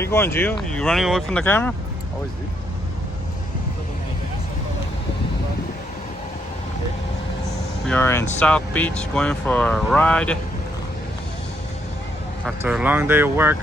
Where you going, Gio? You running away from the camera? Always do. We are in South Beach going for a ride after a long day of work.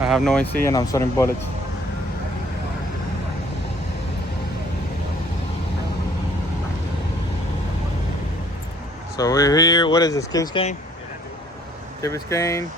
I have no AC and I'm sweating bullets. So we're here. What is this? Key Biscayne? Key Biscayne.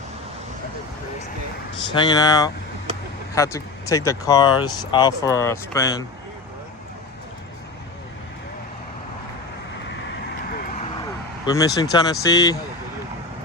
Just hanging out. Had to take the cars out for a spin. We're missing Tennessee,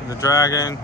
the Dragon.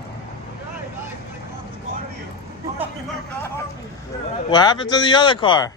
What happened to the other car?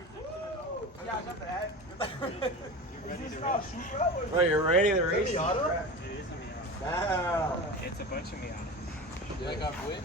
Right, you're ready to race? It's a bunch of Miata. You like off win?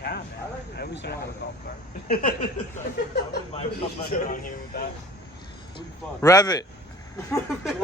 Yeah, man. I wish I had a golf cart. I wouldn't mind coming around here with that. Rev it. And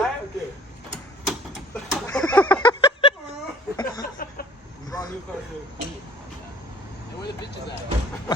where the bitches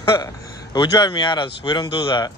at? We drive Miatas. We don't do that.